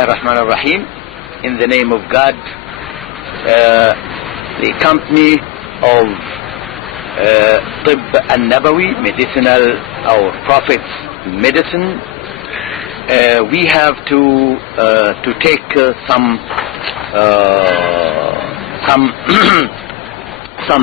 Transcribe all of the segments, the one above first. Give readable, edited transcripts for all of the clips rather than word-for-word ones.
Bismillah ar-Rahman ar-Rahim. In the name of God, the company of Tibb al-Nabawi, medicinal or Prophet's medicine, we have to take some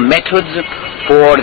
methods for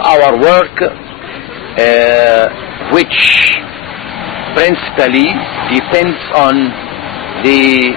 our work, which principally depends on the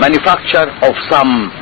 manufacture of some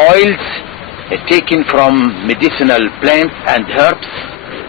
oils taken from medicinal plants and herbs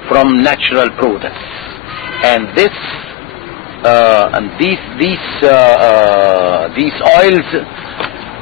from natural products, and these oils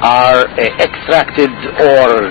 are extracted or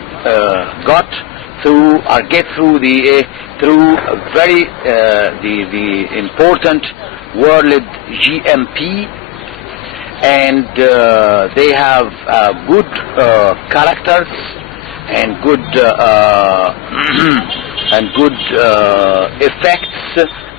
get through the important world GMP, and they have good characters and good effects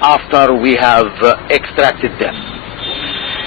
after we have extracted them.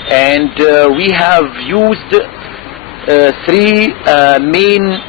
And we have used three main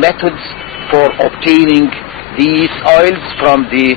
methods for obtaining these oils from the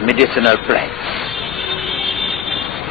medicinal plants.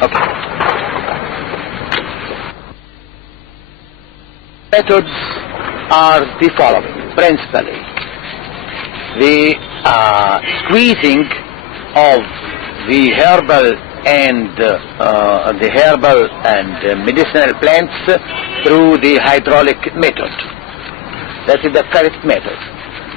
Okay. Methods are the following. Principally, the squeezing of the herbal and medicinal plants through the hydraulic method. That is the first method.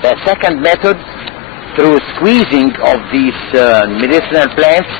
The second method, through squeezing of these medicinal plants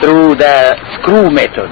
through the screw method.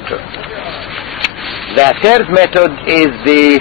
The third method is the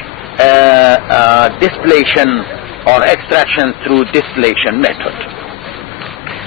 distillation or extraction through distillation method.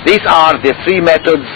These are the three methods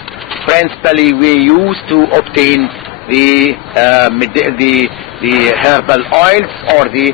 principally we use to obtain the herbal oils or the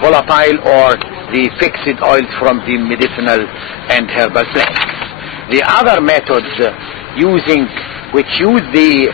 volatile or the fixed oils from the medicinal and herbal plants. The other methods which use the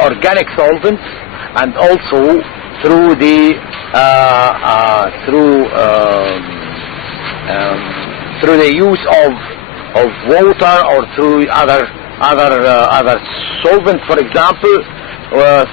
organic solvents, and also through the use of water or through other solvents, for example,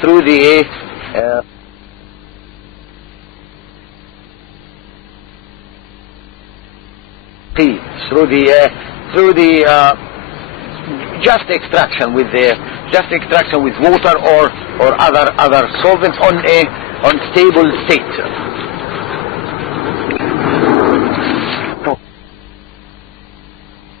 through the just extraction with water or other solvents on stable state.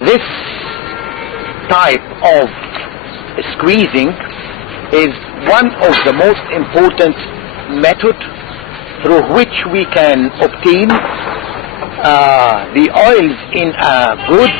This type of squeezing is one of the most important methods through which we can obtain the oils in a good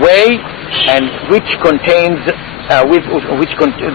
way, and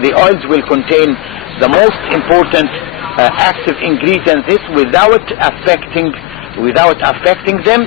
the oils will contain the most important active ingredients without affecting them,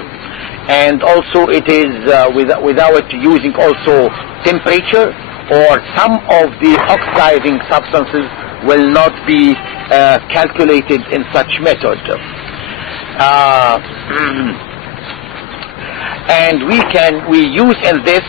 and also it is without using also temperature, or some of the oxidizing substances will not be calculated in such method. And we use in this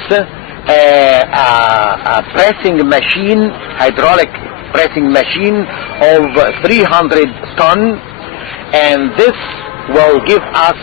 a pressing machine, hydraulic pressing machine of 300 ton, and this will give us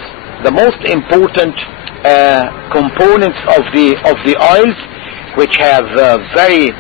the most important components of the oils, which have very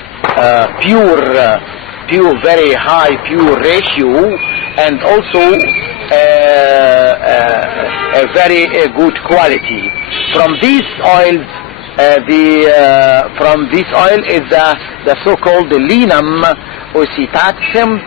very high pure ratio, and also a very good quality. From these oils, from this oil is the so-called linum ocytatum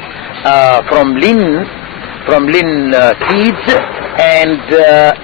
from lin seeds, and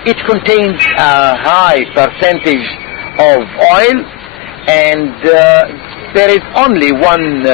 it contains a high percentage of oil, and there is only one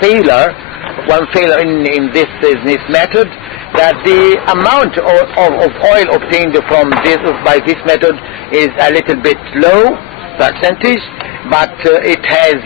failure in this method, that the amount of oil obtained from by this method is a little bit low, percentage, but it has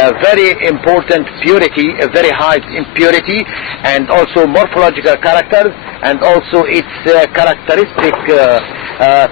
a very important purity, a very high impurity, and also morphological characters, and also its characteristic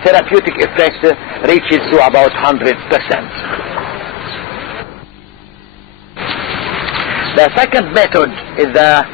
therapeutic effect reaches to about 100%. The second method is the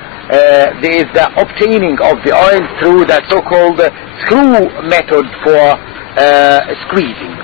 obtaining of the oil through the so-called screw method for squeezing.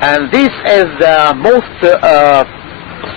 And this is the most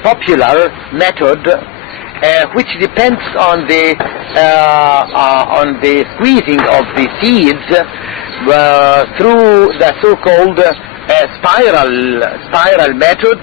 popular method, which depends on the squeezing of the seeds through the so-called spiral method,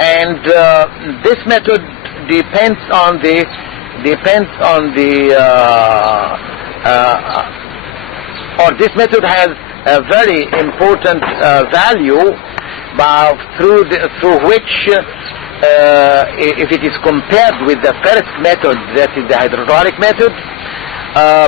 and this method depends on the or this method has a very important value through which if it is compared with the first method, that is the hydraulic method,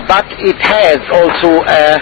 but it has also a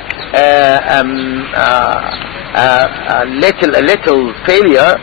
little failure,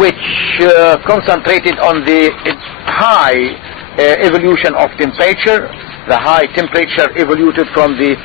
which concentrated on the high evolution of temperature, the high temperature evolved from the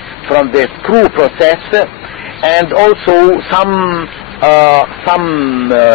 screw process, and also some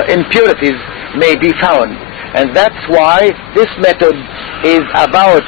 impurities may be found, and that's why this method is about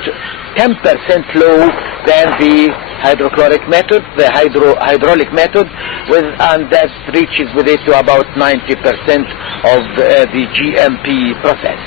10% low than the hydrochloric method, the hydraulic method, and that reaches with it to about 90% of the GMP process.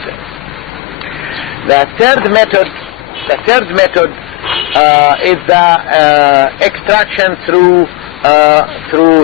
The third method is the extraction through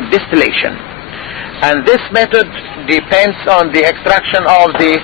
distillation, and this method depends on the extraction of the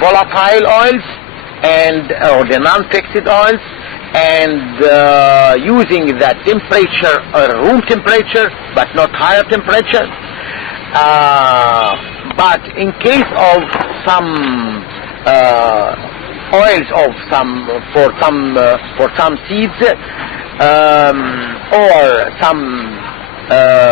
volatile oils or the non-fixed oils, and using the temperature, room temperature, but not higher temperature. But in case of some oils of for some seeds, or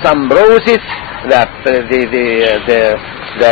some roses, that the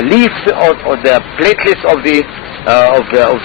leaves or the platelets of the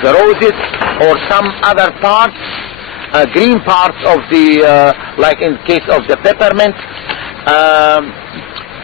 roses, or some other parts, green parts of the like in case of the peppermint,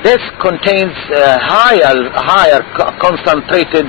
this contains higher concentrated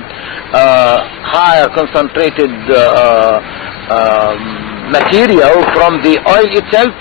material from the oil itself,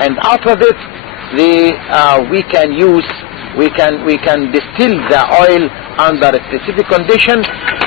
and after this we can distill the oil under a specific condition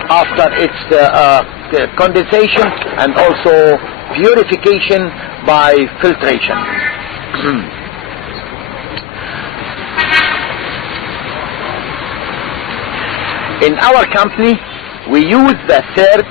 after its condensation and also purification by filtration. In our company, we use the third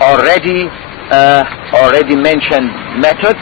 already mentioned methods,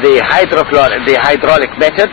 the hydraulic method,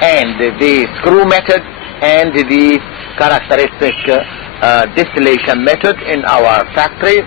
and the screw method, and the characteristic distillation method in our factory,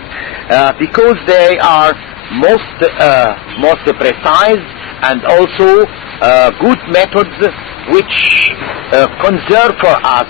because they are most precise and also good methods which conserve for us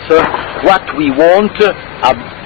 what we want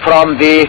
from the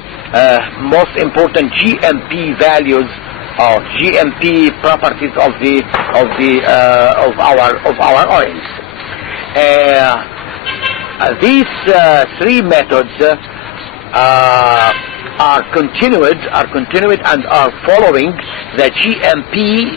most important GMP values or GMP properties of our oils. These three methods are continued and are following the GMP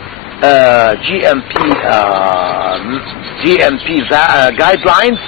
guidelines,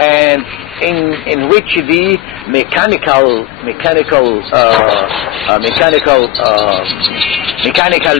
and in which the mechanical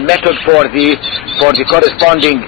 method for the corresponding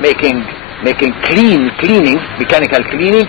making mechanical cleaning